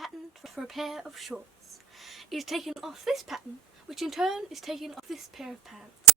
pattern for a pair of shorts. It is taken off this pattern, which in turn is taken off this pair of pants.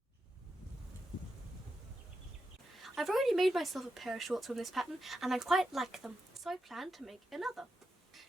I've already made myself a pair of shorts from this pattern and I quite like them, so I plan to make another.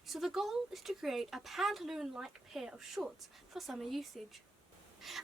So the goal is to create a pantaloon-like pair of shorts for summer usage,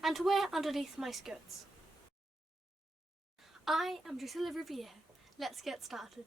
and to wear underneath my skirts. I am Drusilla Riviere. Let's get started.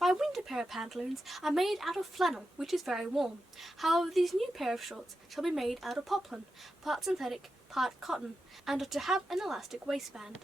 My winter pair of pantaloons are made out of flannel, which is very warm. However, these new pair of shorts shall be made out of poplin, part synthetic, part cotton, and are to have an elastic waistband.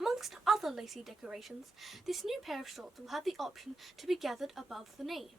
Amongst other lacy decorations, this new pair of shorts will have the option to be gathered above the knee.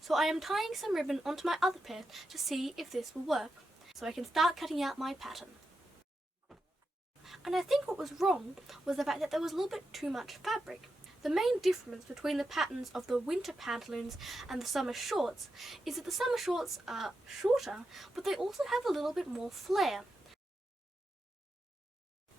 So I am tying some ribbon onto my other pair to see if this will work, so I can start cutting out my pattern. And I think what was wrong was the fact that there was a little bit too much fabric. The main difference between the patterns of the winter pantaloons and the summer shorts is that the summer shorts are shorter, but they also have a little bit more flare.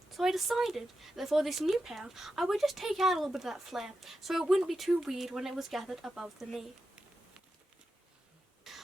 So I decided that for this new pair, I would just take out a little bit of that flare, so it wouldn't be too weird when it was gathered above the knee.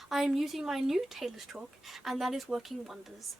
I am using my new tailor's chalk, and that is working wonders.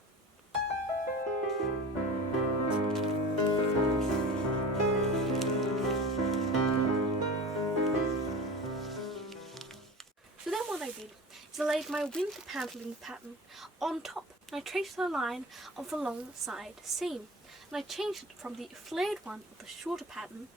So then what I did is I laid my winter pantaloon pattern on top, and I traced the line of the long side seam, and I changed it from the flared one of the shorter pattern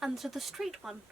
and to the straight one.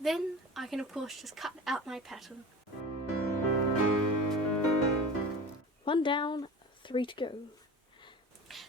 Then I can of course just cut out my pattern. 1 down, 3 to go.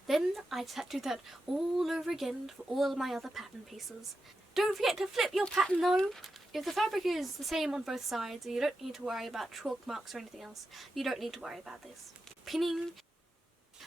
Then I just had to do that all over again for all of my other pattern pieces. Don't forget to flip your pattern though! If the fabric is the same on both sides, you don't need to worry about chalk marks or anything else. You don't need to worry about this. Pinning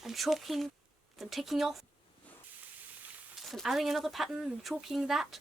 and chalking, then taking off, then adding another pattern and chalking that,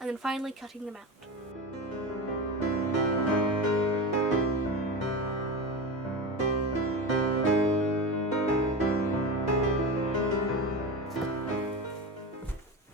and then finally cutting them out.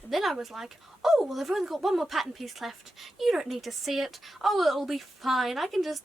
Then I was like, oh, well, I've only got one more pattern piece left. You don't need to see it. Oh, it'll be fine. I can just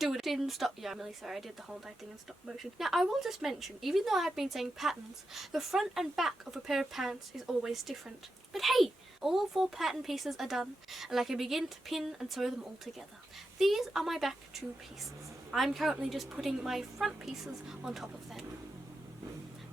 do it in stop. Yeah, I'm really sorry. I did the whole entire thing in stop motion. Now, I will just mention, even though I've been saying patterns, the front and back of a pair of pants is always different. But hey, all 4 pattern pieces are done, and I can begin to pin and sew them all together. These are my back 2 pieces. I'm currently just putting my front pieces on top of them.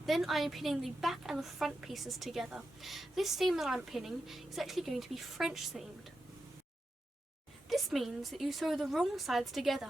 Then I am pinning the back and the front pieces together. This seam that I'm pinning is actually going to be French seamed. This means that you sew the wrong sides together.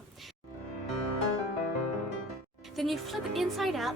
Then you flip it inside out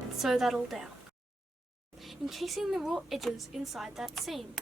and sew that all down, encasing the raw edges inside that seam.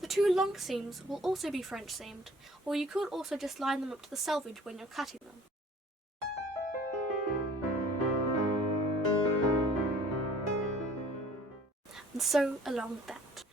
The 2 long seams will also be French seamed, or you could also just line them up to the selvage when you're cutting them. And sew along that.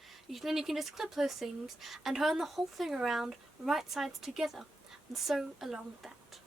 Then you can just clip those seams and turn the whole thing around right sides together and sew along that.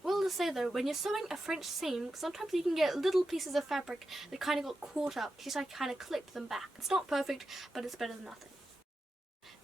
Well to say though, when you're sewing a French seam, sometimes you can get little pieces of fabric that kind of got caught up, just I kind of clipped them back. It's not perfect, but it's better than nothing.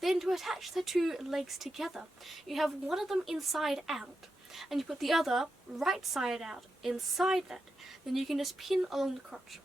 Then to attach the 2 legs together, you have one of them inside out, and you put the other right side out inside that. Then you can just pin along the crotch.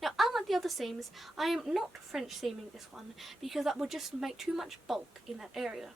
Now, unlike the other seams, I am not French seaming this one, because that would just make too much bulk in that area.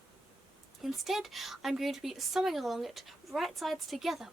Instead, I'm going to be sewing along it right sides together,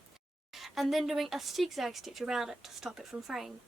and then doing a zigzag stitch around it to stop it from fraying.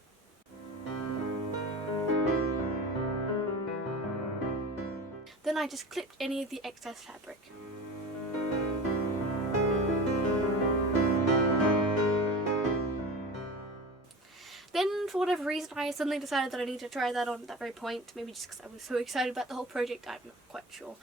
Then I just clipped any of the excess fabric. Then, for whatever reason, I suddenly decided that I need to try that on at that very point, maybe just because I was so excited about the whole project, I'm not quite sure.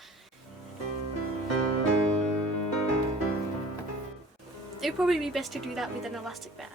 It would probably be best to do that with an elastic band.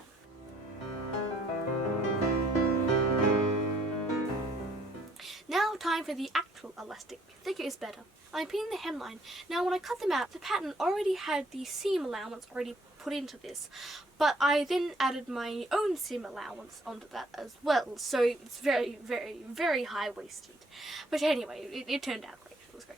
Now time for the actual elastic. Thicker is better. I'm pinning the hemline. Now when I cut them out, the pattern already had the seam allowance already put put into this, but I then added my own seam allowance onto that as well, so it's very, very, very high-waisted. But anyway, it turned out great. It was great.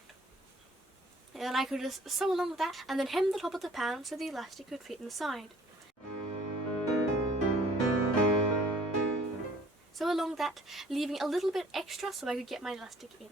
And I could just sew along with that and then hem the top of the pants so the elastic could fit inside. Sew along that, leaving a little bit extra so I could get my elastic in.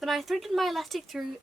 Then I threaded my elastic through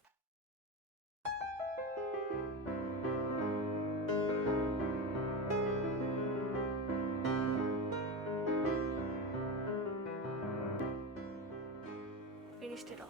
finished it off.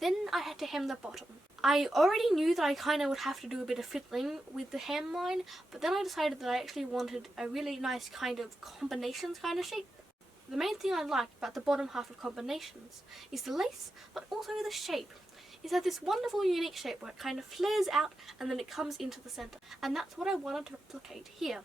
Then I had to hem the bottom. I already knew that I kind of would have to do a bit of fiddling with the hemline, but then I decided that I actually wanted a really nice kind of combinations kind of shape. The main thing I like about the bottom half of combinations is the lace, but also the shape. It's had this wonderful unique shape where it kind of flares out and then it comes into the center, and that's what I wanted to replicate here.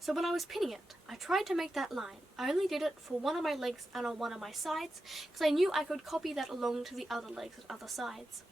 So when I was pinning it, I tried to make that line. I only did it for one of my legs and on one of my sides, because I knew I could copy that along to the other legs and other sides.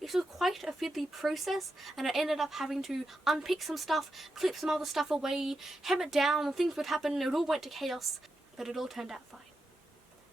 It was quite a fiddly process, and I ended up having to unpick some stuff, clip some other stuff away, hem it down, things would happen, it all went to chaos, but it all turned out fine.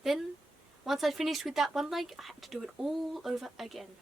Then, once I'd finished with that one leg, I had to do it all over again.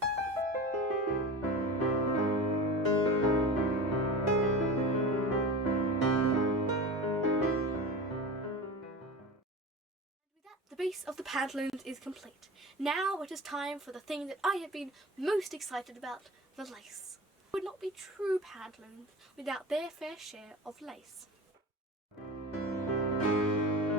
The base of the pantaloons is complete. Now it is time for the thing that I have been most excited about, the lace. It would not be true pantaloons without their fair share of lace.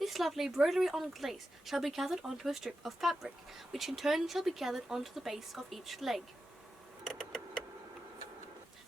This lovely broderie on lace shall be gathered onto a strip of fabric, which in turn shall be gathered onto the base of each leg.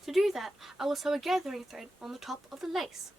To do that, I will sew a gathering thread on the top of the lace.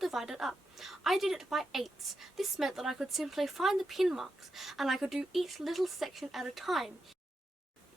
Divide it up. I did it by eighths. This meant that I could simply find the pin marks and I could do each little section at a time.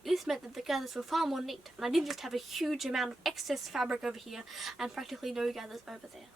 This meant that the gathers were far more neat and I didn't just have a huge amount of excess fabric over here and practically no gathers over there.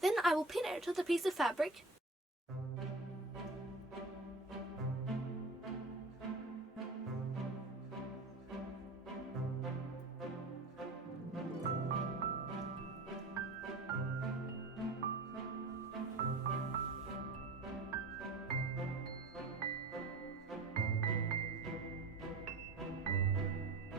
Then I will pin it to the piece of fabric.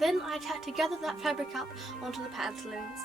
Then I had to gather that fabric up onto the pantaloons.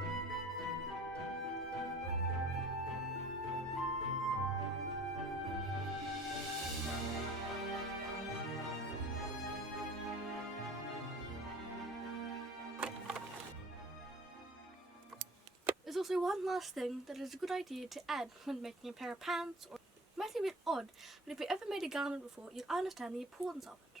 also one last thing that is a good idea to add when making a pair of pants, or it might be a bit odd, but if you ever made a garment before, you'll understand the importance of it.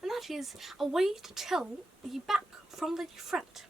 And that is a way to tell the back from the front.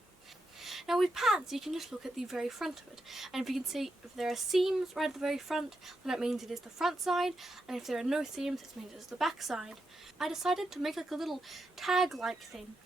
Now with pants, you can just look at the very front of it, and if you can see if there are seams right at the very front, then that means it is the front side, and if there are no seams, it means it's the back side. I decided to make like a little tag-like thing.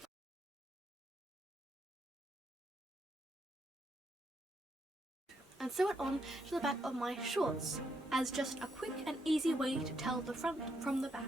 And sew it on to the back of my shorts, as just a quick and easy way to tell the front from the back.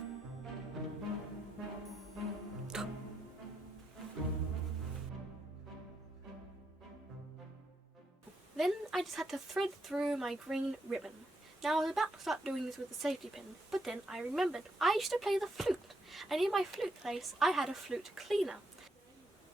Then I just had to thread through my green ribbon. Now I was about to start doing this with a safety pin, but then I remembered I used to play the flute, and in my flute case I had a flute cleaner.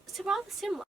So rather similar.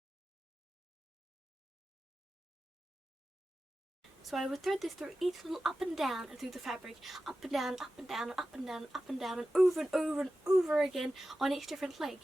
So I would thread this through each little up and down and through the fabric, up and down, up and down, and up and down, and up and down, and over again on each different leg.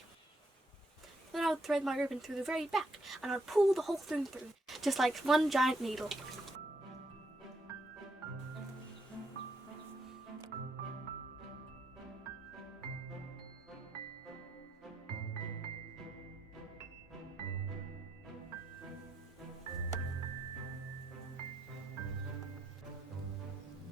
Then I would thread my ribbon through the very back, and I'd pull the whole thing through, just like one giant needle.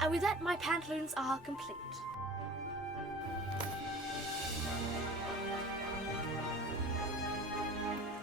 And with that, my pantaloons are complete.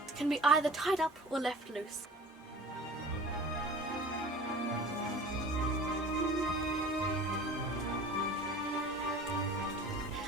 It can be either tied up or left loose.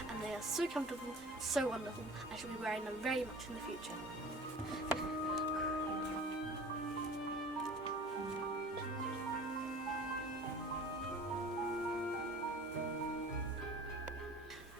And they are so comfortable, so wonderful. I shall be wearing them very much in the future.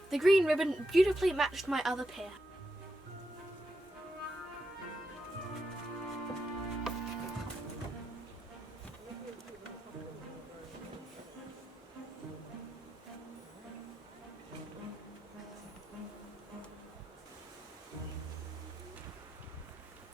The green ribbon beautifully matched my other pair.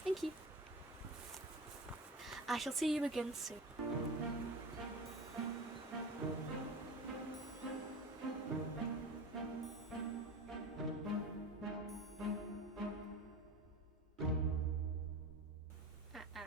Thank you. I shall see you again soon.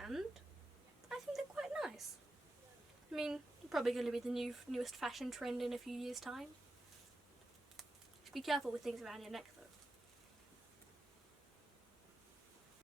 And I think they're quite nice. I mean, probably going to be the newest fashion trend in a few years' time. Be careful with things around your neck though.